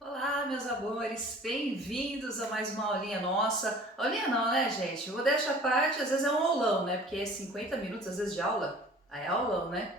Olá, meus amores, bem-vindos a mais uma aulinha nossa. Aulinha não, né, gente? Eu vou deixar a parte, às vezes é um aulão, né? Porque é 50 minutos, às vezes, de aula. Aí é aulão, né?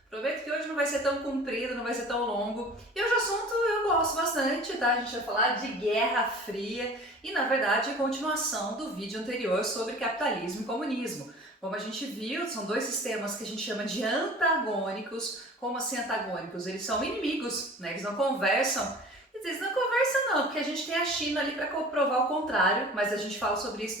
Prometo que hoje não vai ser tão comprido, não vai ser tão longo. E hoje o assunto eu gosto bastante, tá? A gente vai falar de Guerra Fria e, na verdade, a continuação do vídeo anterior sobre capitalismo e comunismo. Como a gente viu, são dois sistemas que a gente chama de antagônicos. Como assim antagônicos? Eles são inimigos, né? Eles não conversam. Eles não conversam não, porque a gente tem a China ali para comprovar o contrário, mas a gente fala sobre isso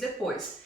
depois.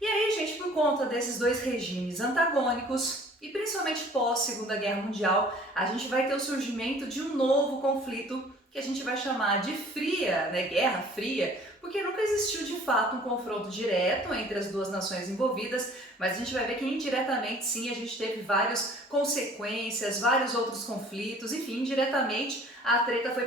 E aí, gente, por conta desses dois regimes antagônicos, e principalmente pós Segunda Guerra Mundial, a gente vai ter o surgimento de um novo conflito que a gente vai chamar de Fria, né, Guerra Fria, porque nunca existiu de fato um confronto direto entre as duas nações envolvidas, mas a gente vai ver que indiretamente sim a gente teve várias consequências, vários outros conflitos, enfim, indiretamente a treta foi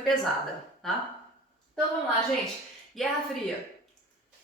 pesada, tá? Então vamos lá, gente. Guerra Fria.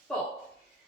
Bom,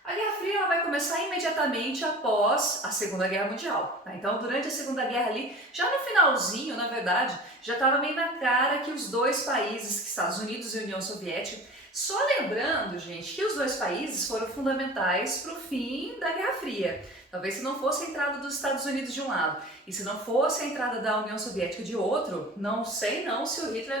a Guerra Fria ela vai começar imediatamente após a Segunda Guerra Mundial. Tá? Então, durante a Segunda Guerra ali, já no finalzinho, na verdade, já estava meio na cara que os dois países, Estados Unidos e União Soviética, só lembrando, gente, que os dois países foram fundamentais para o fim da Guerra Fria. Talvez se não fosse a entrada dos Estados Unidos de um lado e se não fosse a entrada da União Soviética de outro, não sei não se o Hitler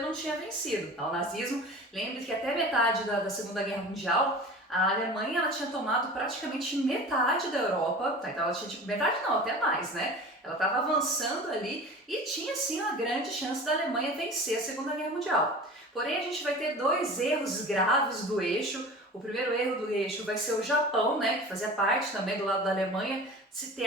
não tinha vencido. Tá? O nazismo, lembre que até metade da Segunda Guerra Mundial, a Alemanha ela tinha tomado praticamente metade da Europa, tá? Então ela tinha tipo, metade não, até mais, né? Ela estava avançando ali e tinha sim uma grande chance da Alemanha vencer a Segunda Guerra Mundial. Porém a gente vai ter dois erros graves do eixo. O primeiro erro do eixo vai ser o Japão, né, que fazia parte também do lado da Alemanha, se ter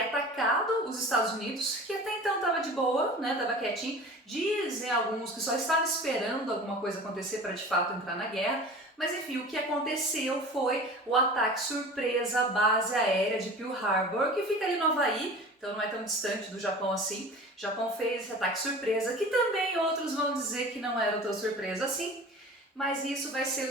atacado os Estados Unidos, que até então estava de boa, né, estava quietinho. Dizem alguns que só estava esperando alguma coisa acontecer para de fato entrar na guerra. Mas enfim, o que aconteceu foi o ataque surpresa à base aérea de Pearl Harbor, que fica ali no Havaí, então não é tão distante do Japão assim. O Japão fez esse ataque surpresa, que também outros vão dizer que não era tão surpresa assim, mas isso vai ser o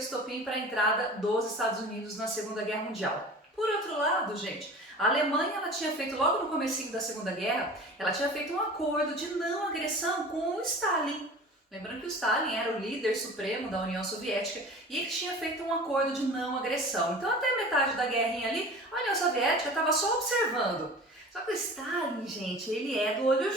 estopim para a entrada dos Estados Unidos na Segunda Guerra Mundial. Por outro lado, gente, a Alemanha ela tinha feito, logo no comecinho da Segunda Guerra, ela tinha feito um acordo de não agressão com o Stalin. Lembrando que o Stalin era o líder supremo da União Soviética e ele tinha feito um acordo de não agressão. Então até metade da guerrinha ali, a União Soviética estava só observando. Só que o Stalin, gente, ele é do olho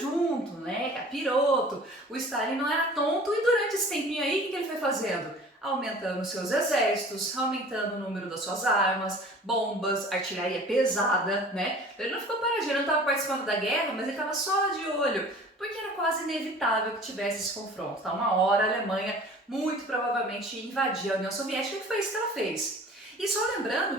junto, né? Capiroto. O Stalin não era tonto e durante esse tempinho aí, o que ele foi fazendo? Aumentando seus exércitos, aumentando o número das suas armas, bombas, artilharia pesada, né? Ele não ficou paradinho, ele não estava participando da guerra, mas ele estava só de olho, porque era quase inevitável que tivesse esse confronto. Tá? Uma hora a Alemanha muito provavelmente ia invadir a União Soviética, e foi isso que ela fez. E só lembrando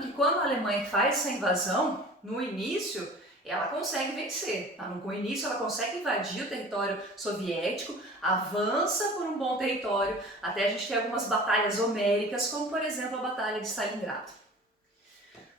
que quando a Alemanha faz essa invasão, no início, ela consegue vencer. Tá? No início, ela consegue invadir o território soviético, avança por um bom território, até a gente ter algumas batalhas homéricas, como por exemplo a Batalha de Stalingrado.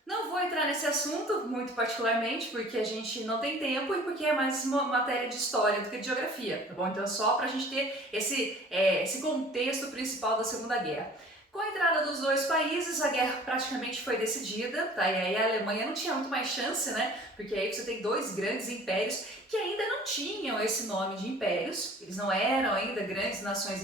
Não vou entrar nesse assunto muito particularmente, porque a gente não tem tempo e porque é mais uma matéria de história do que de geografia, tá bom? Então só para a gente ter esse contexto principal da Segunda Guerra. Com a entrada dos dois países, a guerra praticamente foi decidida, tá? E aí a Alemanha não tinha muito mais chance, né? Porque aí você tem dois grandes impérios que ainda não tinham esse nome de impérios, eles não eram ainda grandes nações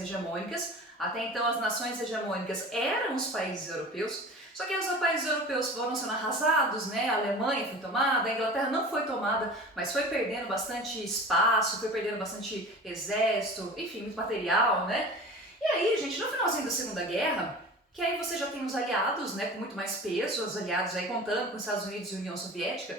hegemônicas, até então as nações hegemônicas eram os países europeus. Só que os países europeus foram sendo arrasados, né? A Alemanha foi tomada, a Inglaterra não foi tomada, mas foi perdendo bastante espaço, foi perdendo bastante exército, enfim, muito material, né? E aí, gente, no finalzinho da Segunda Guerra, que aí você já tem os aliados, né, com muito mais peso, os aliados aí contando com os Estados Unidos e União Soviética,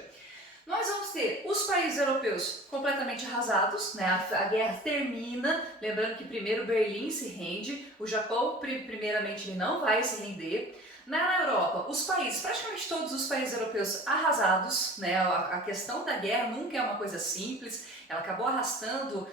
nós vamos ter os países europeus completamente arrasados, né? A guerra termina, lembrando que primeiro Berlim se rende, o Japão primeiramente ele não vai se render. Na Europa, os países, praticamente todos os países europeus arrasados, né? A questão da guerra nunca é uma coisa simples, ela acabou arrastando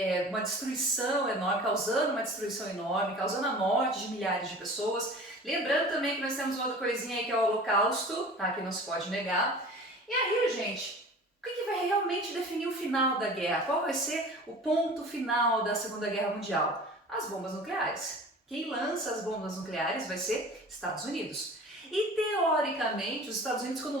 uma destruição enorme, causando uma destruição enorme, causando a morte de milhares de pessoas. Lembrando também que nós temos outra coisinha aí que é o Holocausto, tá? Que não se pode negar. E aí, gente, o que vai realmente definir o final da guerra? Qual vai ser o ponto final da Segunda Guerra Mundial? As bombas nucleares. Quem lança as bombas nucleares vai ser Estados Unidos. E teoricamente, os Estados Unidos, quando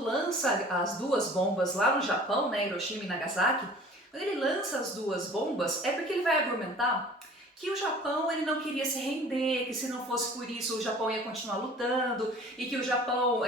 lança as duas bombas lá no Japão, né, Hiroshima e Nagasaki, quando ele lança as duas bombas, é porque ele vai argumentar que o Japão ele não queria se render, que se não fosse por isso o Japão ia continuar lutando e que o Japão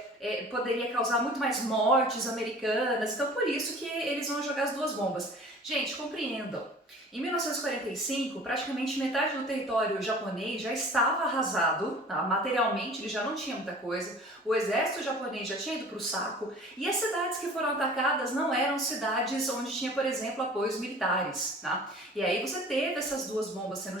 poderia causar muito mais mortes americanas. Então por isso que eles vão jogar as duas bombas. Gente, compreendam. Em 1945, praticamente metade do território japonês já estava arrasado, tá? Materialmente ele já não tinha muita coisa, o exército japonês já tinha ido para o saco e as cidades que foram atacadas não eram cidades onde tinha, por exemplo, apoios militares. Tá? E aí você teve essas duas bombas sendo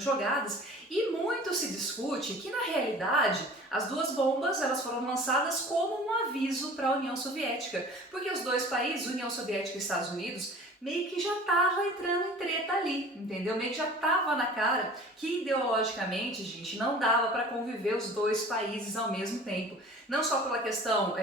jogadas e muito se discute que na realidade as duas bombas elas foram lançadas como um aviso para a União Soviética, porque os dois países, União Soviética e Estados Unidos, meio que já estava entrando em treta ali, entendeu? Meio que já estava na cara que ideologicamente, gente, não dava para conviver os dois países ao mesmo tempo. Não só pela questão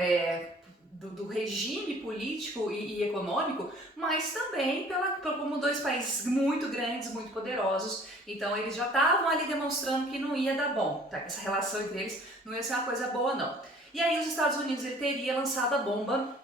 do regime político e econômico, mas também como dois países muito grandes, muito poderosos. Então eles já estavam ali demonstrando que não ia dar bom, tá? Que essa relação entre eles não ia ser uma coisa boa, não. E aí os Estados Unidos ele teria lançado a bomba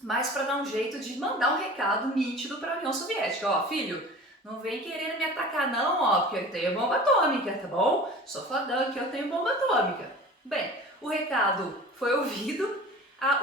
mas para dar um jeito de mandar um recado nítido para a União Soviética. Ó, filho, não vem querendo me atacar não, ó, porque eu tenho bomba atômica, tá bom? Sou fodão que eu tenho bomba atômica. Bem, o recado foi ouvido,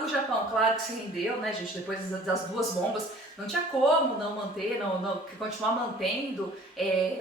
o Japão, claro que se rendeu, né, gente, depois das duas bombas, não tinha como não manter, continuar mantendo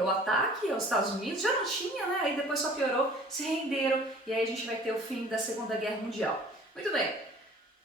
o ataque aos Estados Unidos, já não tinha, né, aí depois só piorou, se renderam, e aí a gente vai ter o fim da Segunda Guerra Mundial. Muito bem,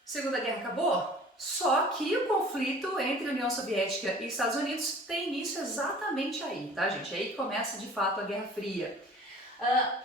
Segunda Guerra acabou? Só que o conflito entre União Soviética e Estados Unidos tem início exatamente aí, tá, gente? É aí que começa, de fato, a Guerra Fria.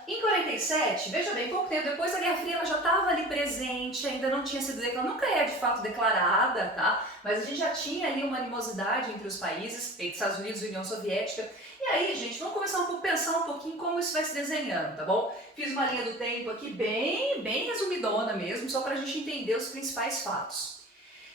Em 47, veja bem, pouco tempo depois da Guerra Fria ela já estava ali presente, ainda não tinha sido declarada, nunca é de fato declarada, tá? Mas a gente já tinha ali uma animosidade entre os países, entre Estados Unidos e União Soviética. E aí, gente, vamos começar pensar um pouquinho como isso vai se desenhando, tá bom? Fiz uma linha do tempo aqui bem resumidona mesmo, só para a gente entender os principais fatos.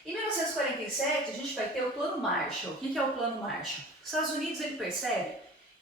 Em 1947, a gente vai ter o Plano Marshall. O que é o Plano Marshall? Os Estados Unidos ele percebe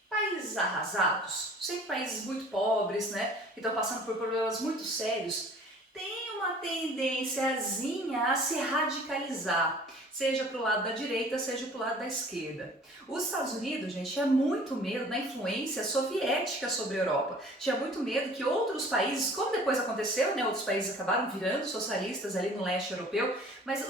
países arrasados, sempre países muito pobres, né, que estão passando por problemas muito sérios, tem uma tendênciazinha a se radicalizar, seja para o lado da direita, seja para o lado da esquerda. Os Estados Unidos, gente, tinha muito medo da influência soviética sobre a Europa. Tinha muito medo que outros países, como depois aconteceu, né, outros países acabaram virando socialistas ali no leste europeu, mas os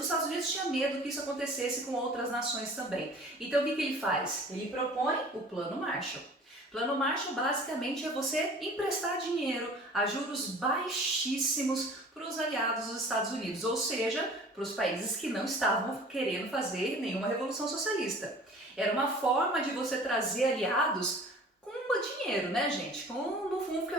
Estados Unidos tinha medo que isso acontecesse com outras nações também. Então o que ele faz? Ele propõe o Plano Marshall. Plano Marshall basicamente é você emprestar dinheiro a juros baixíssimos para os aliados dos Estados Unidos, ou seja, para os países que não estavam querendo fazer nenhuma revolução socialista. Era uma forma de você trazer aliados com dinheiro, né, gente? No fundo, que é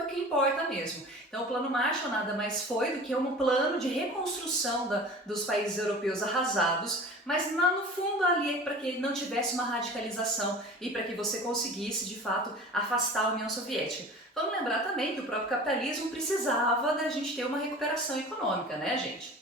o que importa mesmo. Então, o Plano Marshall nada mais foi do que um plano de reconstrução dos países europeus arrasados, mas no fundo ali para que ele não tivesse uma radicalização e para que você conseguisse, de fato, afastar a União Soviética. Vamos lembrar também que o próprio capitalismo precisava da gente ter uma recuperação econômica, né, gente?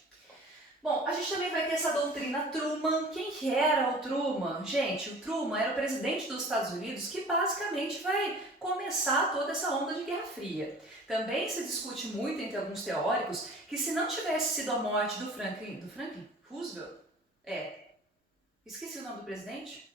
Bom, a gente também vai ter essa doutrina Truman. Quem que era o Truman? Gente, o Truman era o presidente dos Estados Unidos que basicamente vai começar toda essa onda de Guerra Fria. Também se discute muito entre alguns teóricos que se não tivesse sido a morte do Franklin Roosevelt, esqueci o nome do presidente?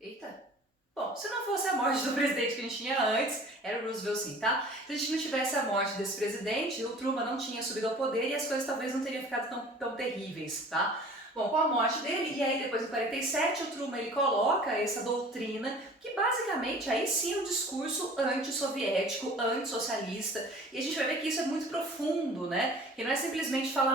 Eita! Bom, se não fosse a morte do presidente que a gente tinha antes, era o Roosevelt sim, tá? Se a gente não tivesse a morte desse presidente, o Truman não tinha subido ao poder e as coisas talvez não teriam ficado tão terríveis, tá? Bom, com a morte dele, e aí depois em 47, o Truman ele coloca essa doutrina, que basicamente aí sim é um discurso antissoviético, antissocialista, e a gente vai ver que isso é muito profundo, né? Que não é simplesmente falar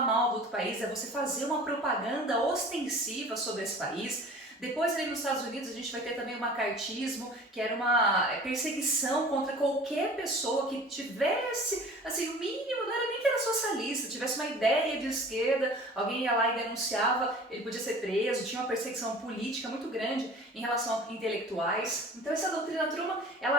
mal do outro país, é você fazer uma propaganda ostensiva sobre esse país. Depois ali nos Estados Unidos a gente vai ter também o macartismo, que era uma perseguição contra qualquer pessoa que tivesse, assim, o mínimo, não era nem que era socialista, tivesse uma ideia de esquerda, alguém ia lá e denunciava, ele podia ser preso, tinha uma perseguição política muito grande em relação a intelectuais. Então essa doutrina Truman, ela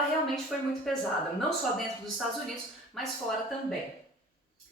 realmente foi muito pesada, não só dentro dos Estados Unidos, mas fora também.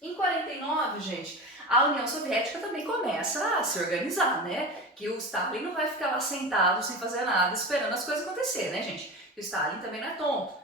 Em 49, gente, a União Soviética também começa a se organizar, né? Que o Stalin não vai ficar lá sentado sem fazer nada, esperando as coisas acontecerem, né, gente? O Stalin também não é tonto.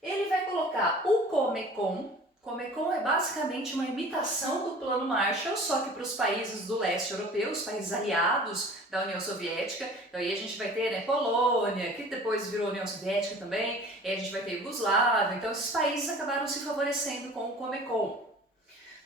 Ele vai colocar o Comecon Comecon é basicamente uma imitação do Plano Marshall, só que para os países do leste europeu, os países aliados da União Soviética. Então aí a gente vai ter, né, Polônia, que depois virou União Soviética também, aí a gente vai ter Iugoslávia. Então esses países acabaram se favorecendo com o Comecon.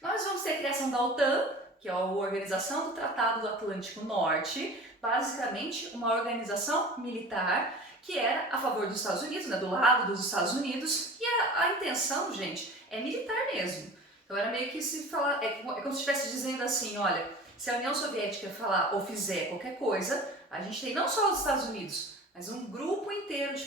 Nós vamos ter a criação da OTAN, que é a Organização do Tratado do Atlântico Norte, basicamente uma organização militar que era a favor dos Estados Unidos, né, do lado dos Estados Unidos, e a intenção, gente, é militar mesmo. Então era meio que se falar, é como se estivesse dizendo assim, olha, se a União Soviética falar ou fizer qualquer coisa, a gente tem não só os Estados Unidos, mas um grupo inteiro de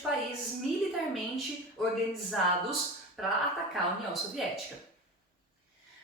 países militarmente organizados para atacar a União Soviética.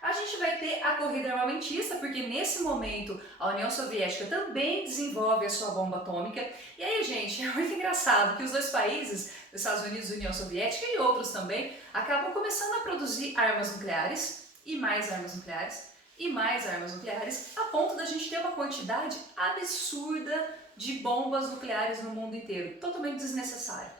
A gente vai ter a corrida armamentista, porque nesse momento a União Soviética também desenvolve a sua bomba atômica. E aí, gente, é muito engraçado que os dois países, os Estados Unidos e a União Soviética e outros também, acabam começando a produzir armas nucleares, e mais armas nucleares, e mais armas nucleares, a ponto da gente ter uma quantidade absurda de bombas nucleares no mundo inteiro, totalmente desnecessária.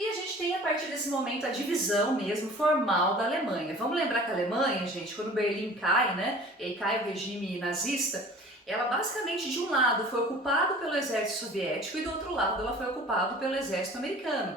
E a gente tem a partir desse momento a divisão mesmo formal da Alemanha. Vamos lembrar que a Alemanha, gente, quando Berlim cai, né, e aí cai o regime nazista, ela basicamente de um lado foi ocupada pelo exército soviético e do outro lado ela foi ocupada pelo exército americano.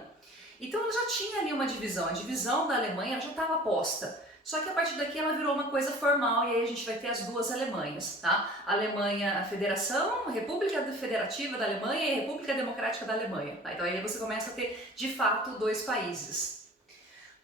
Então ela já tinha ali uma divisão, a divisão da Alemanha já estava posta. Só que a partir daqui ela virou uma coisa formal e aí a gente vai ter as duas Alemanhas, tá? A Alemanha, a Federação, a República Federativa da Alemanha e a República Democrática da Alemanha. Tá? Então aí você começa a ter, de fato, dois países.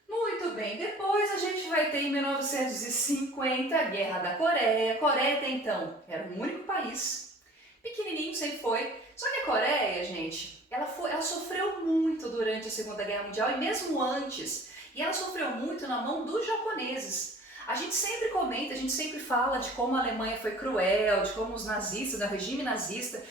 Muito bem, depois a gente vai ter em 1950 a Guerra da Coreia. A Coreia até então era o único país, pequenininho sempre foi. Só que a Coreia, gente, ela sofreu muito durante a Segunda Guerra Mundial e mesmo antes. E ela sofreu muito na mão dos japoneses. A gente sempre comenta, a gente sempre fala de como a Alemanha foi cruel, de como os nazistas, o regime nazista,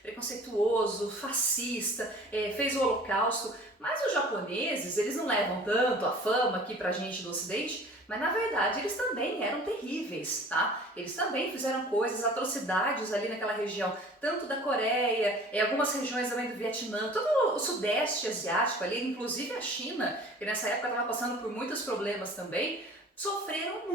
preconceituoso, fascista, fez o Holocausto. Mas os japoneses, eles não levam tanto a fama aqui pra gente do Ocidente, mas na verdade eles também eram terríveis, tá? Eles também fizeram coisas, atrocidades ali naquela região, tanto da Coreia, algumas regiões também do Vietnã, todo o Sudeste Asiático ali, inclusive a China, que nessa época estava passando por muitos problemas também, sofreram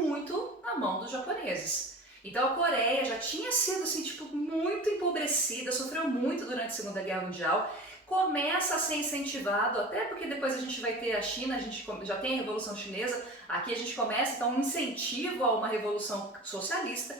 muito na mão dos japoneses. Então a Coreia já tinha sido assim, tipo, muito empobrecida, sofreu muito durante a Segunda Guerra Mundial, começa a ser incentivado, até porque depois a gente vai ter a China, a gente já tem a Revolução Chinesa, aqui a gente começa então um incentivo a uma revolução socialista,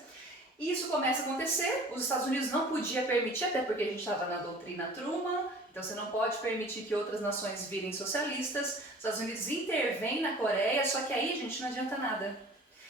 e isso começa a acontecer, os Estados Unidos não podia permitir, até porque a gente estava na doutrina Truman, então você não pode permitir que outras nações virem socialistas, os Estados Unidos intervêm na Coreia, só que aí, gente, não adianta nada.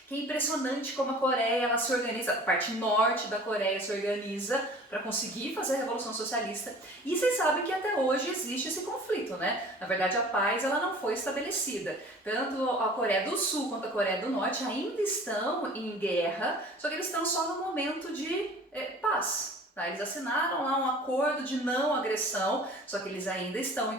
Que é impressionante como a Coreia ela se organiza, a parte norte da Coreia se organiza para conseguir fazer a Revolução Socialista. E vocês sabem que até hoje existe esse conflito, né? Na verdade, a paz ela não foi estabelecida. Tanto a Coreia do Sul quanto a Coreia do Norte ainda estão em guerra, só que eles estão só no momento de paz. Tá? Eles assinaram lá um acordo de não agressão, só que eles ainda estão em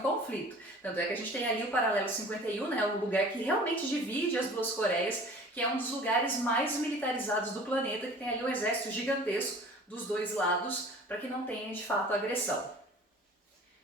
conflito. Tanto é que a gente tem ali o paralelo 51, né? O lugar que realmente divide as duas Coreias, que é um dos lugares mais militarizados do planeta, que tem ali um exército gigantesco dos dois lados, para que não tenha de fato agressão.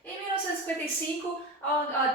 Em 1955,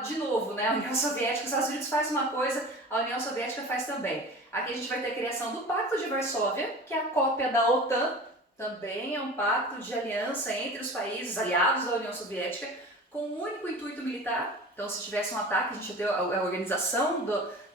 de novo, né, a União Soviética, os Estados Unidos faz uma coisa, a União Soviética faz também. Aqui a gente vai ter a criação do Pacto de Varsóvia, que é a cópia da OTAN, também é um pacto de aliança entre os países aliados da União Soviética, com um único intuito militar. Então, se tivesse um ataque, a gente ia ter a organização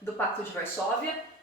do Pacto de Varsóvia.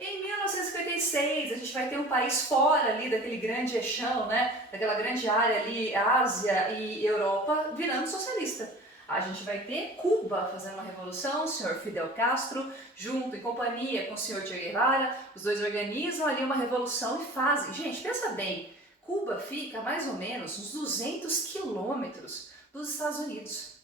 Em 1956, a gente vai ter um país fora ali daquele grande eixão, né, daquela grande área ali, Ásia e Europa, virando socialista. A gente vai ter Cuba fazendo uma revolução, o senhor Fidel Castro, junto em companhia com o senhor Che Guevara, os dois organizam ali uma revolução e fazem. Gente, pensa bem, Cuba fica mais ou menos uns 200 quilômetros dos Estados Unidos.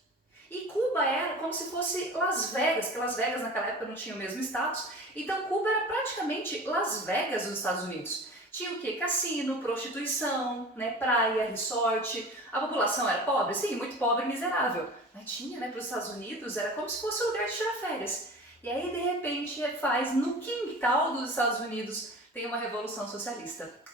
E Cuba era como se fosse Las Vegas, porque Las Vegas naquela época não tinha o mesmo status, então Cuba era praticamente Las Vegas dos Estados Unidos. Tinha o quê? Cassino, prostituição, né, praia, resort. A população era pobre? Sim, muito pobre e miserável. Mas tinha, né, para os Estados Unidos, era como se fosse um lugar de tirar férias. E aí, de repente, faz no quintal dos Estados Unidos, tem uma revolução socialista.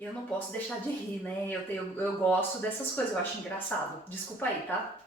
Eu não posso deixar de rir, né? Eu gosto dessas coisas, eu acho engraçado. Desculpa aí, tá?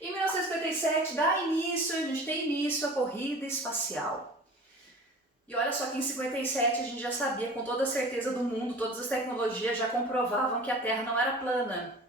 Em 1957 a gente tem início à corrida espacial. E olha só que em 57 a gente já sabia com toda a certeza do mundo, todas as tecnologias já comprovavam que a Terra não era plana.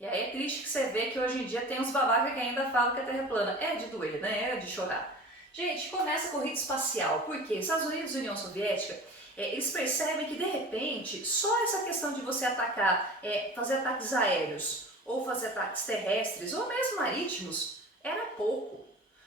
E aí é triste que você vê que hoje em dia tem uns babacas que ainda falam que a Terra é plana. É de doer, né? É de chorar. Gente, começa a corrida espacial. Por quê? Estados Unidos e União Soviética, eles percebem que de repente só essa questão de você atacar, fazer ataques aéreos ou fazer ataques terrestres ou mesmo marítimos era pouco.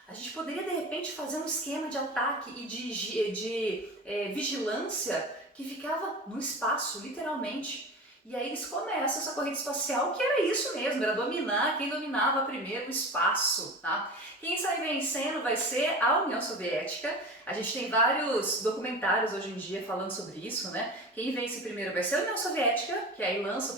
A gente poderia de repente fazer um esquema de ataque e de vigilância que ficava no espaço, literalmente. E aí eles começam essa corrida espacial, que era isso mesmo, era dominar quem dominava primeiro o espaço, tá? Quem sai vencendo vai ser a União Soviética. A gente tem vários documentários hoje em dia falando sobre isso, né? Quem vence primeiro vai ser a União Soviética, que aí lança o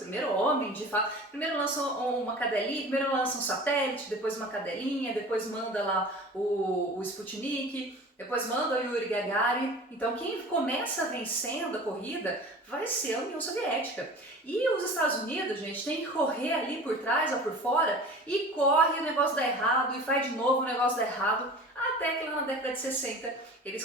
primeiro homem, de fato. Primeiro lança uma cadelinha, primeiro lança um satélite, depois uma cadelinha, depois manda lá o Sputnik, depois manda o Yuri Gagarin. Então quem começa vencendo a corrida vai ser a União Soviética. E os Estados Unidos, gente, tem que correr ali por trás ou por fora e corre, o negócio dá errado e faz de novo, o negócio dá errado, até que lá na década de 60 eles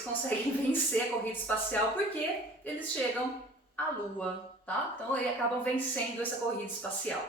conseguem vencer a corrida espacial porque eles chegam à Lua, tá? Então eles acabam vencendo essa corrida espacial.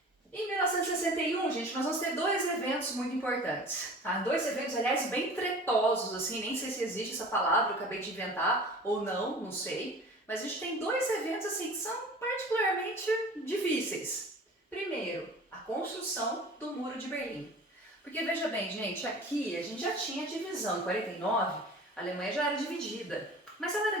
Em 1961, gente, nós vamos ter dois eventos muito importantes, tá? Dois eventos, aliás, bem tretosos, assim, nem sei se existe essa palavra, eu acabei de inventar ou não, não sei. Mas a gente tem dois eventos assim que são particularmente difíceis. Primeiro, a construção do Muro de Berlim. Porque veja bem, gente, aqui a gente já tinha divisão. Em 49, a Alemanha já era dividida. Mas ela era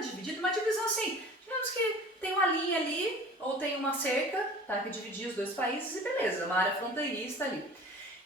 dividida, uma divisão assim, digamos que tem uma linha ali, ou tem uma cerca, tá, que dividia os dois países e beleza, uma área fronteiriça ali.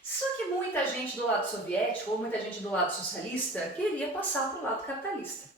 Só que muita gente do lado soviético, ou muita gente do lado socialista, queria passar para o lado capitalista.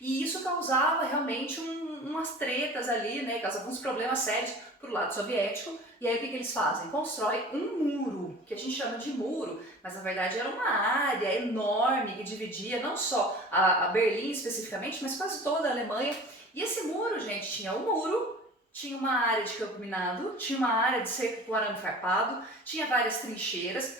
E isso causava realmente umas tretas ali, né? Causava uns problemas sérios para o lado soviético. E aí o que eles fazem? Constroem um muro, que a gente chama de muro, mas na verdade era uma área enorme que dividia não só a Berlim especificamente, mas quase toda a Alemanha. E esse muro, gente, tinha o muro, tinha uma área de campo minado, tinha uma área de cerco com arame farpado, tinha várias trincheiras,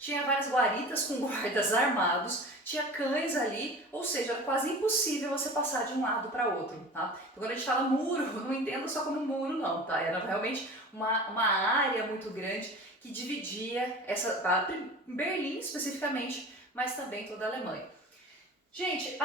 tinha várias guaritas com guardas armados, tinha cães ali, ou seja, era quase impossível você passar de um lado para outro, tá? Então, quando a gente fala muro, não entenda só como muro não, tá? Era realmente uma área muito grande que dividia Berlim especificamente, mas também toda a Alemanha. Gente,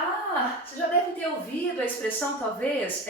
você já deve ter ouvido a expressão, talvez,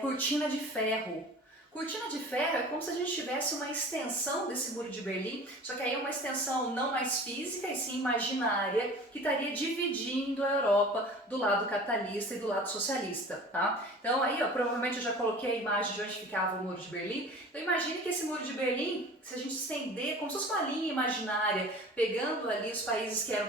cortina de ferro. Cortina de ferro é como se a gente tivesse uma extensão desse muro de Berlim, só que aí é uma extensão não mais física e sim imaginária, que estaria dividindo a Europa do lado capitalista e do lado socialista, tá? Então aí, ó, provavelmente eu já coloquei a imagem de onde ficava o muro de Berlim. Então imagine que esse muro de Berlim, se a gente estender como se fosse uma linha imaginária, pegando ali os países que eram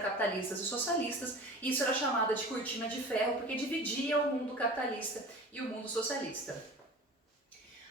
capitalistas e socialistas, isso era chamada de cortina de ferro, porque dividia o mundo capitalista e o mundo socialista.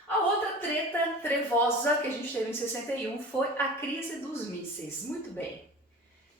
A outra treta trevosa que a gente teve em 61 foi a crise dos mísseis. Muito bem.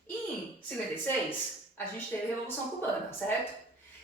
Em 56, a gente teve a Revolução Cubana, certo?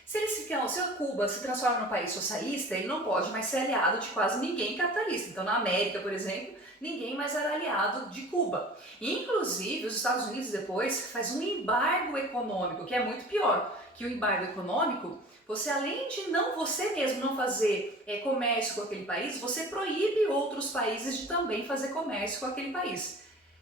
Se a Cuba se transforma num país socialista, ele não pode mais ser aliado de quase ninguém capitalista. Então, na América, por exemplo, ninguém mais era aliado de Cuba. Inclusive, os Estados Unidos depois faz um embargo econômico, que é muito pior que o embargo econômico. Você, além de você mesmo não fazer comércio com aquele país, você proíbe outros países de também fazer comércio com aquele país.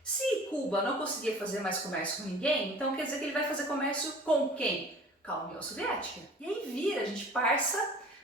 Se Cuba não conseguir fazer mais comércio com ninguém, então quer dizer que ele vai fazer comércio com quem? Com a União Soviética. E aí vira, a gente parça,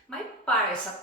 mas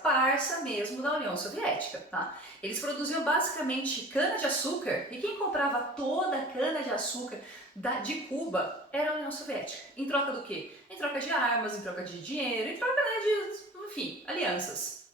parça mesmo da União Soviética, tá? Eles produziam basicamente cana-de-açúcar e quem comprava toda a cana-de-açúcar de Cuba era a União Soviética. Em troca do quê? Em troca de armas, em troca de dinheiro, em troca, né, de, enfim, alianças.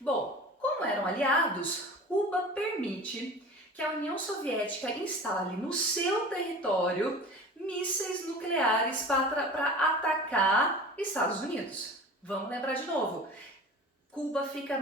Bom, como eram aliados, Cuba permite que a União Soviética instale no seu território mísseis nucleares para atacar Estados Unidos. Vamos lembrar de novo. Cuba fica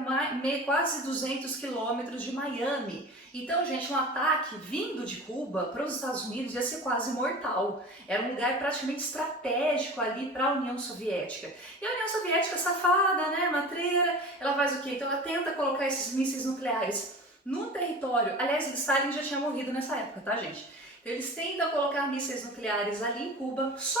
quase 200 quilômetros de Miami. Então, gente, um ataque vindo de Cuba para os Estados Unidos ia ser quase mortal. Era um lugar praticamente estratégico ali para a União Soviética. E a União Soviética, safada, né, matreira, ela faz o quê? Então ela tenta colocar esses mísseis nucleares no território. Aliás, o Stalin já tinha morrido nessa época, tá, gente? Eles tentam colocar mísseis nucleares ali em Cuba, só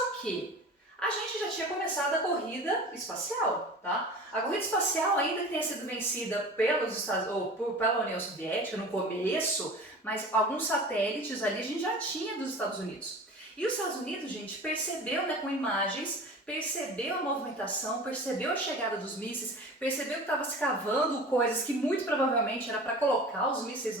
que a gente já tinha começado a corrida espacial, tá? A corrida espacial, ainda que tenha sido vencida pela União Soviética no começo, mas alguns satélites ali a gente já tinha dos Estados Unidos. E os Estados Unidos, gente, percebeu, né, com imagens, percebeu a movimentação, percebeu a chegada dos mísseis, percebeu que estava se cavando coisas que muito provavelmente era para colocar os mísseis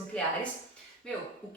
nucleares.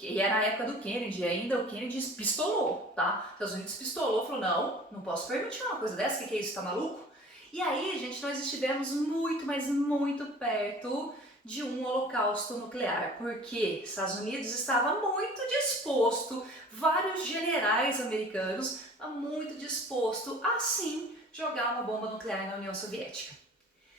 E era a época do Kennedy, ainda o Kennedy pistolou, tá? Os Estados Unidos pistolou, falou, não posso permitir uma coisa dessa, que é isso, tá maluco? E aí, gente, nós estivemos muito, mas muito perto de um holocausto nuclear, porque os Estados Unidos estava muito disposto, vários generais americanos estavam muito disposto a sim jogar uma bomba nuclear na União Soviética.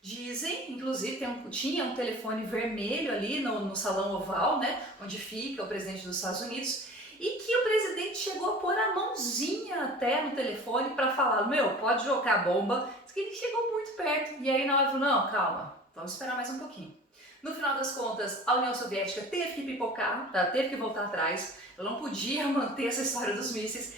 Dizem, inclusive, tinha um telefone vermelho ali no Salão Oval, né, onde fica o presidente dos Estados Unidos, e que o presidente chegou a pôr a mãozinha até no telefone para falar, pode jogar bomba. Diz que ele chegou muito perto, e aí na hora falou, não, calma, vamos esperar mais um pouquinho. No final das contas, a União Soviética teve que pipocar, tá? Teve que voltar atrás, ela não podia manter essa história dos mísseis,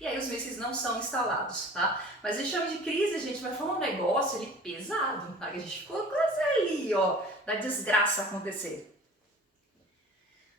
e aí os mísseis não são instalados, tá? Mas a gente chama de crise, gente, mas foi um negócio ali pesado, tá? Que a gente ficou quase ali, ó, da desgraça acontecer.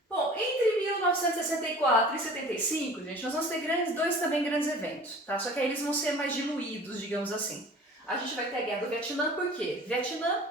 Bom, entre 1964 e 75, gente, nós vamos ter dois grandes eventos, tá? Só que aí eles vão ser mais diluídos, digamos assim. A gente vai ter a Guerra do Vietnã, por quê? Vietnã,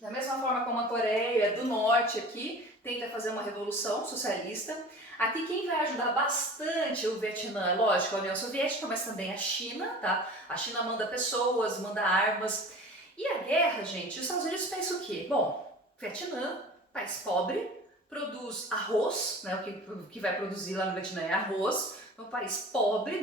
da mesma forma como a Coreia do Norte aqui, tenta fazer uma revolução socialista. Aqui quem vai ajudar bastante o Vietnã, lógico, a União Soviética, mas também a China, tá? A China manda pessoas, manda armas. E a guerra, gente, os Estados Unidos pensam o quê? Bom, Vietnã, país pobre, produz arroz, né? O que vai produzir lá no Vietnã é arroz. É um país pobre,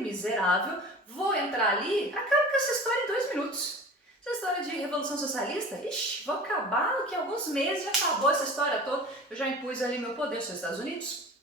miserável. Vou entrar ali, acaba com essa história em 2 minutos. Essa história de revolução socialista, ixi, vou acabar daqui a alguns meses, já acabou essa história toda. Eu já impus ali meu poder sobre os Estados Unidos.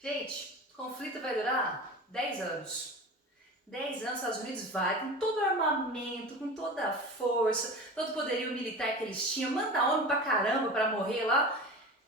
Gente, o conflito vai durar 10 anos. 10 anos, os Estados Unidos vai com todo o armamento, com toda a força, todo o poderio militar que eles tinham, manda homem pra caramba pra morrer lá.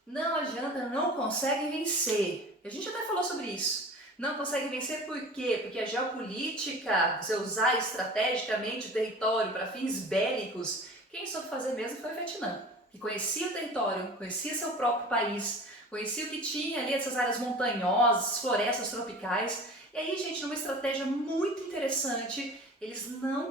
Não adianta, não consegue vencer. A gente até falou sobre isso. Não consegue vencer por quê? Porque a geopolítica, você usar estrategicamente o território para fins bélicos, quem soube fazer mesmo foi o Vietnã, que conhecia o território, conhecia seu próprio país, conhecia o que tinha ali, essas áreas montanhosas, florestas tropicais. E aí, gente, numa estratégia muito interessante, eles não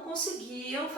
conseguiam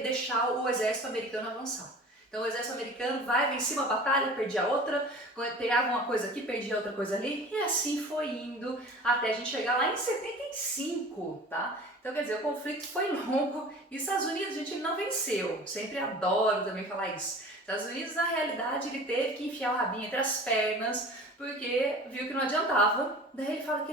deixar o exército americano avançar. Então o exército americano vai, vencia uma batalha, perdia outra, pegava uma coisa aqui, perdia outra coisa ali, e assim foi indo até a gente chegar lá em 75, tá? Então quer dizer, o conflito foi longo e os Estados Unidos, a gente não venceu, sempre adoro também falar isso. Estados Unidos, na realidade, ele teve que enfiar o rabinho entre as pernas, porque viu que não adiantava. Daí ele fala que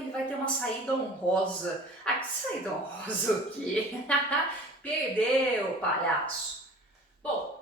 ele vai ter uma saída honrosa. Ah, que saída honrosa o quê? Perdeu, palhaço. Bom,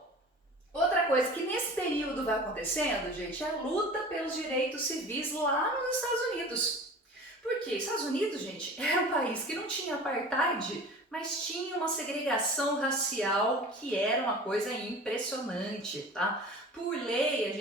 outra coisa que nesse período vai acontecendo, gente, é a luta pelos direitos civis lá nos Estados Unidos. Porque Estados Unidos, gente, era um país que não tinha apartheid, mas tinha uma segregação racial que era uma coisa impressionante, tá? Por lei,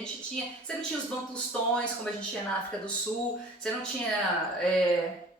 você não tinha os bantustões, como a gente tinha na África do Sul, você não tinha,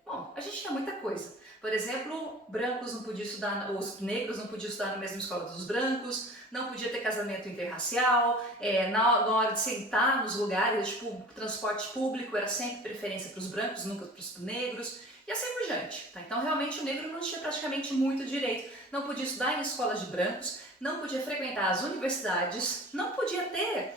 bom, a gente tinha muita coisa. Por exemplo, brancos não podiam estudar, os negros não podiam estudar na mesma escola dos brancos, não podia ter casamento interracial, na hora de sentar nos lugares, tipo, transporte público era sempre preferência para os brancos, nunca para os negros, e assim por diante. Tá? Então, realmente, o negro não tinha praticamente muito direito, não podia estudar em escolas de brancos, não podia frequentar as universidades, não podia ter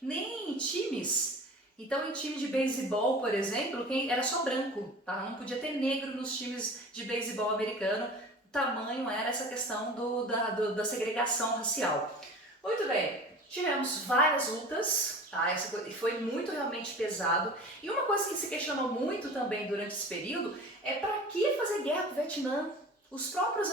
nem times. Então, em time de beisebol, por exemplo, era só branco, tá? Não podia ter negro nos times de beisebol americano. O tamanho era essa questão da segregação racial. Muito bem, tivemos várias lutas, tá? Foi muito realmente pesado. E uma coisa que se questionou muito também durante esse período é para que fazer guerra com o Vietnã? Os próprios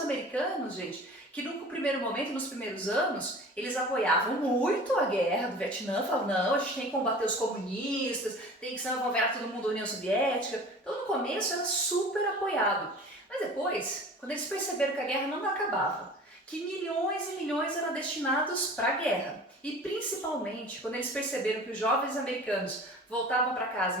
americanos, gente, que no primeiro momento, nos primeiros anos, eles apoiavam muito a guerra do Vietnã, falavam, não, a gente tem que combater os comunistas, tem que salvar todo mundo da União Soviética. Então no começo era super apoiado. Mas depois, quando eles perceberam que a guerra não acabava, que milhões e milhões eram destinados para a guerra, e principalmente quando eles perceberam que os jovens americanos voltavam para casa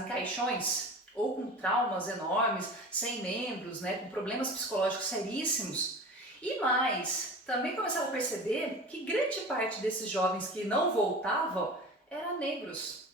em caixões, ou com traumas enormes, sem membros, né, com problemas psicológicos seríssimos. E mais, também começaram a perceber que grande parte desses jovens que não voltavam eram negros.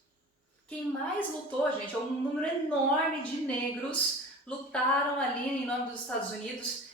Quem mais lutou, gente, é um número enorme de negros lutaram ali em nome dos Estados Unidos.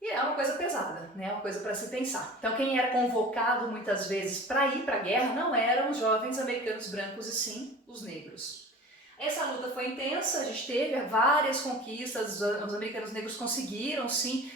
E é uma coisa pesada, né? É uma coisa para se pensar. Então, quem era convocado muitas vezes para ir para a guerra não eram os jovens americanos brancos, e sim os negros. Essa luta foi intensa, a gente teve várias conquistas, os americanos negros conseguiram, sim,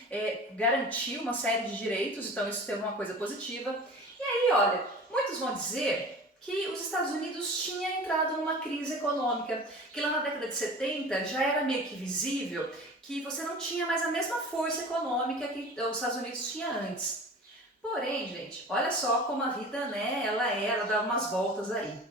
garantir uma série de direitos, então isso teve uma coisa positiva. E aí, olha, muitos vão dizer que os Estados Unidos tinha entrado numa crise econômica, que lá na década de 70 já era meio que visível que você não tinha mais a mesma força econômica que os Estados Unidos tinha antes. Porém, gente, olha só como a vida, né, ela dá umas voltas aí.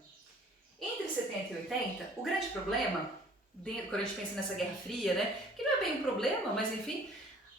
Entre 70 e 80, o grande problema, quando a gente pensa nessa Guerra Fria, né, que não é bem um problema, mas enfim,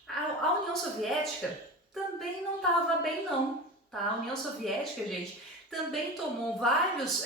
a União Soviética também não estava bem não, tá? A União Soviética, gente, também tomou várias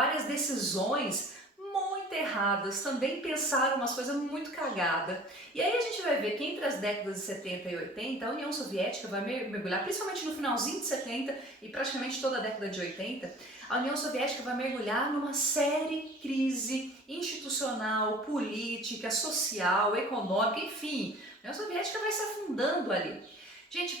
decisões muito erradas, também pensaram umas coisas muito cagadas. E aí a gente vai ver que entre as décadas de 70 e 80, a União Soviética vai mergulhar, principalmente no finalzinho de 70 e praticamente toda a década de 80, a União Soviética vai mergulhar numa séria crise institucional, política, social, econômica, enfim. A União Soviética vai se afundando ali. Gente, o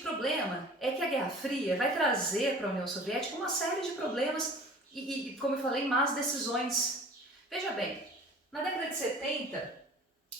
problema é que a Guerra Fria vai trazer para a União Soviética uma série de problemas e, como eu falei, más decisões. Veja bem, na década de 70,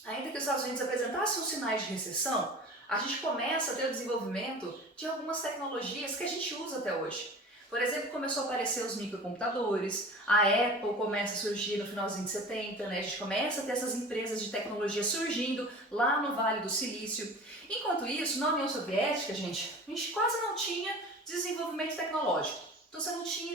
ainda que os Estados Unidos apresentassem os sinais de recessão, a gente começa a ter o desenvolvimento de algumas tecnologias que a gente usa até hoje. Por exemplo, começou a aparecer os microcomputadores, a Apple começa a surgir no finalzinho de 70, né? A gente começa a ter essas empresas de tecnologia surgindo lá no Vale do Silício. Enquanto isso, na União Soviética, gente, a gente quase não tinha desenvolvimento tecnológico. Então você não tinha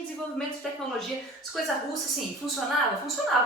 desenvolvimento de tecnologia, as coisas russas, assim, funcionava,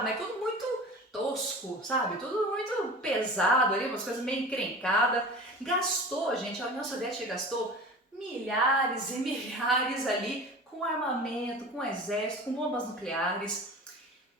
mas tudo muito tosco, sabe? Tudo muito pesado ali, umas coisas meio encrencadas. Gastou, gente, a União Soviética gastou milhares e milhares ali com armamento, com exército, com bombas nucleares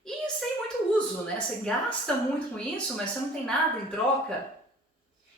e sem muito uso, né? Você gasta muito com isso, mas você não tem nada em troca.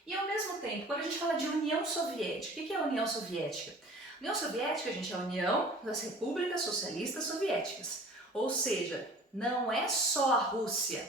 E ao mesmo tempo, quando a gente fala de União Soviética, o que é a União Soviética? A União Soviética, gente, é a União das Repúblicas Socialistas Soviéticas. Ou seja, não é só a Rússia.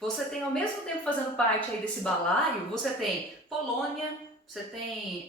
Você tem ao mesmo tempo fazendo parte aí desse balaio, você tem Polônia, você tem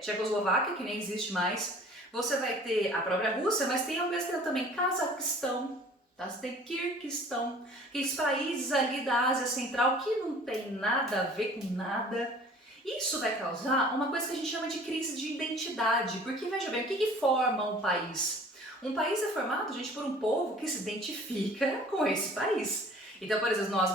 Tchecoslováquia, que nem existe mais, você vai ter a própria Rússia, mas tem ao mesmo tempo também Cazaquistão, tá? Você tem Quirguistão, aqueles países ali da Ásia Central que não tem nada a ver com nada. Isso vai causar uma coisa que a gente chama de crise de identidade, porque veja bem, o que forma um país? Um país é formado, gente, por um povo que se identifica com esse país. Então, por exemplo, nós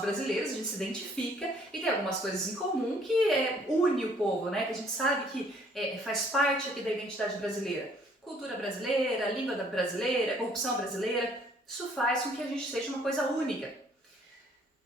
brasileiros, a gente se identifica e tem algumas coisas em comum que une o povo, né? Que a gente sabe que faz parte aqui da identidade brasileira. Cultura brasileira, língua brasileira, corrupção brasileira, isso faz com que a gente seja uma coisa única.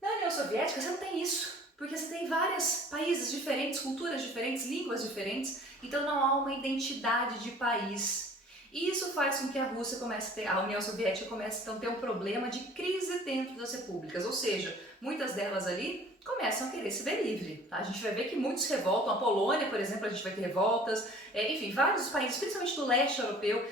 Na União Soviética você não tem isso, porque você tem vários países diferentes, culturas diferentes, línguas diferentes, então não há uma identidade de país. E isso faz com que a Rússia comece a ter, a União Soviética comece então, a ter um problema de crise dentro das repúblicas, ou seja, muitas delas ali começam a querer se ver livre. Tá? A gente vai ver que muitos revoltam, a Polônia, por exemplo, a gente vai ter revoltas, enfim, vários países, principalmente do leste europeu,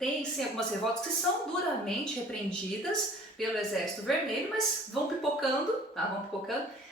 tem sim algumas revoltas que são duramente repreendidas pelo Exército Vermelho, mas vão pipocando, tá?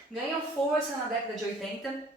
Ganham força na década de 80.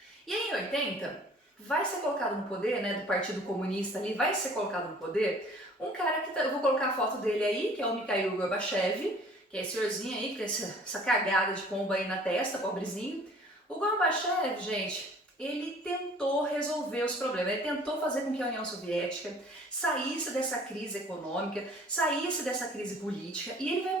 E aí, em 80, vai ser colocado no poder, né, do Partido Comunista ali, vai ser colocado no poder um cara que, eu vou colocar a foto dele aí, que é o Mikhail Gorbachev, que é esse senhorzinho aí, que tem essa cagada de pomba aí na testa, pobrezinho. O Gorbachev, gente, ele tentou resolver os problemas, ele tentou fazer com que a União Soviética saísse dessa crise econômica, saísse dessa crise política, e ele vai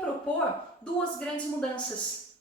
propor duas grandes mudanças.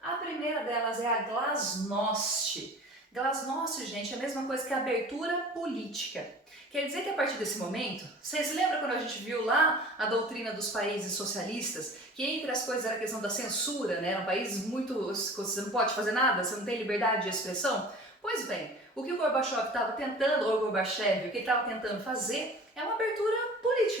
A primeira delas é a glasnost. Glasnost, gente, é a mesma coisa que a abertura política. Quer dizer que a partir desse momento, vocês lembram quando a gente viu lá a doutrina dos países socialistas, que entre as coisas era a questão da censura, né? Eram países muito... você não pode fazer nada, você não tem liberdade de expressão? Pois bem, o que o Gorbachev estava tentando, ou o Gorbachev, o que ele estava tentando fazer é uma abertura política.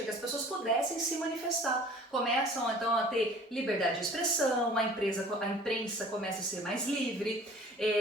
política, que as pessoas pudessem se manifestar. Começam então a ter liberdade de expressão, a imprensa começa a ser mais livre,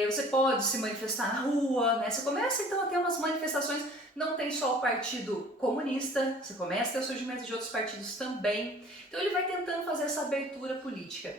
você pode se manifestar na rua, né? Você começa então a ter umas manifestações, não tem só o Partido Comunista, você começa a ter o surgimento de outros partidos também. Então ele vai tentando fazer essa abertura política.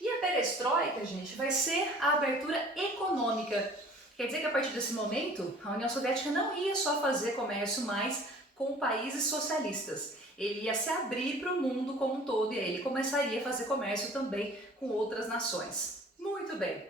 E a perestroika, gente, vai ser a abertura econômica. Quer dizer que a partir desse momento, a União Soviética não ia só fazer comércio mais com países socialistas. Ele ia se abrir para o mundo como um todo e aí ele começaria a fazer comércio também com outras nações. Muito bem.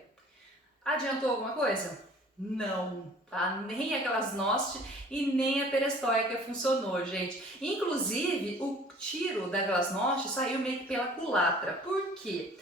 Adiantou alguma coisa? Não, tá? Nem a glasnost e nem a perestroika funcionou, gente. Inclusive, o tiro da glasnost saiu meio que pela culatra. Por quê?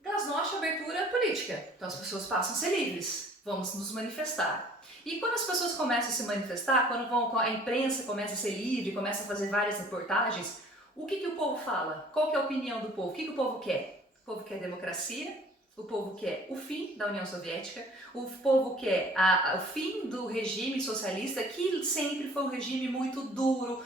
Glasnost é abertura política, então as pessoas passam a ser livres, vamos nos manifestar. E quando as pessoas começam a se manifestar, quando a imprensa começa a ser livre, começa a fazer várias reportagens, o que o povo fala? Qual que é a opinião do povo? O que o povo quer? O povo quer democracia, o povo quer o fim da União Soviética, o povo quer o fim do regime socialista, que sempre foi um regime muito duro,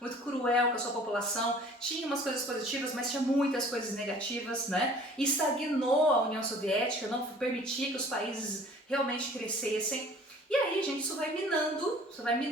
muito cruel com a sua população, tinha umas coisas positivas, mas tinha muitas coisas negativas, né? Estagnou a União Soviética, não permitia que os países realmente crescessem. E aí, gente, isso vai minando,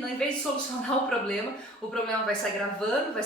em vez de solucionar o problema vai se agravando,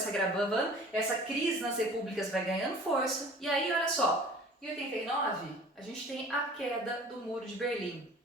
essa crise nas repúblicas vai ganhando força, e aí, olha só, em 89, a gente tem a queda do Muro de Berlim.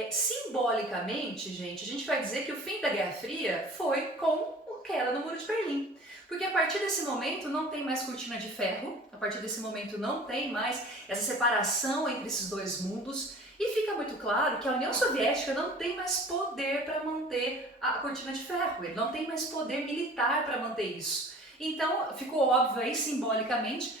Simbolicamente, gente, a gente vai dizer que o fim da Guerra Fria foi com a queda do Muro de Berlim. Porque a partir desse momento não tem mais cortina de ferro, a partir desse momento não tem mais essa separação entre esses dois mundos, e fica muito claro que a União Soviética não tem mais poder para manter a cortina de ferro, ele não tem mais poder militar para manter isso. Então ficou óbvio aí simbolicamente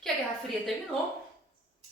que a Guerra Fria terminou.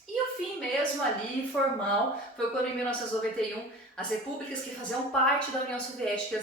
E o fim mesmo ali, formal, foi quando em 1991 as repúblicas que faziam parte da União Soviética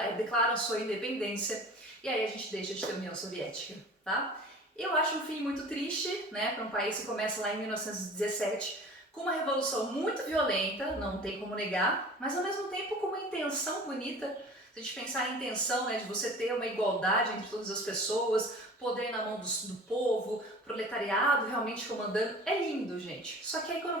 declaram sua independência e aí a gente deixa de ter União Soviética, tá? Eu acho um fim muito triste, né, para um país que começa lá em 1917 com uma revolução muito violenta, não tem como negar, mas ao mesmo tempo com uma intenção bonita. Se a gente pensar em intenção, né, de você ter uma igualdade entre todas as pessoas, poder na mão do povo, proletariado realmente comandando, é lindo, gente. Só que aí quando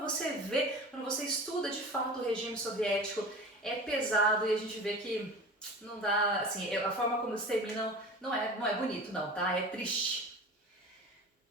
você estuda de fato o regime soviético, é pesado e a gente vê que não dá, assim, a forma como eles terminam não é bonito não, tá? É triste.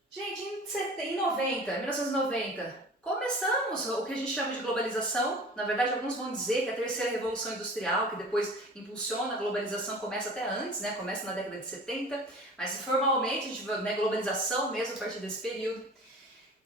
Gente, em 1990, começamos o que a gente chama de globalização. Na verdade, alguns vão dizer que a terceira revolução industrial, que depois impulsiona a globalização, começa até antes, né? Começa na década de 70, mas formalmente a gente vê, né, globalização mesmo a partir desse período.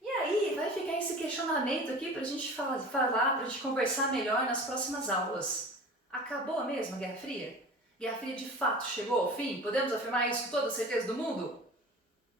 E aí vai ficar esse questionamento aqui pra gente falar, pra gente conversar melhor nas próximas aulas. Acabou mesmo a Guerra Fria? Guerra Fria de fato chegou ao fim? Podemos afirmar isso com toda a certeza do mundo?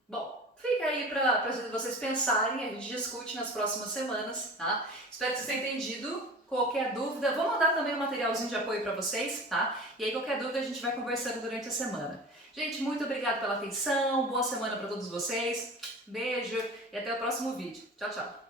Bom, fica aí para vocês pensarem, a gente discute nas próximas semanas, tá? Espero que vocês tenham entendido. Qualquer dúvida, vou mandar também um materialzinho de apoio para vocês, tá? E aí qualquer dúvida a gente vai conversando durante a semana. Gente, muito obrigada pela atenção, boa semana para todos vocês, beijo e até o próximo vídeo. Tchau, tchau!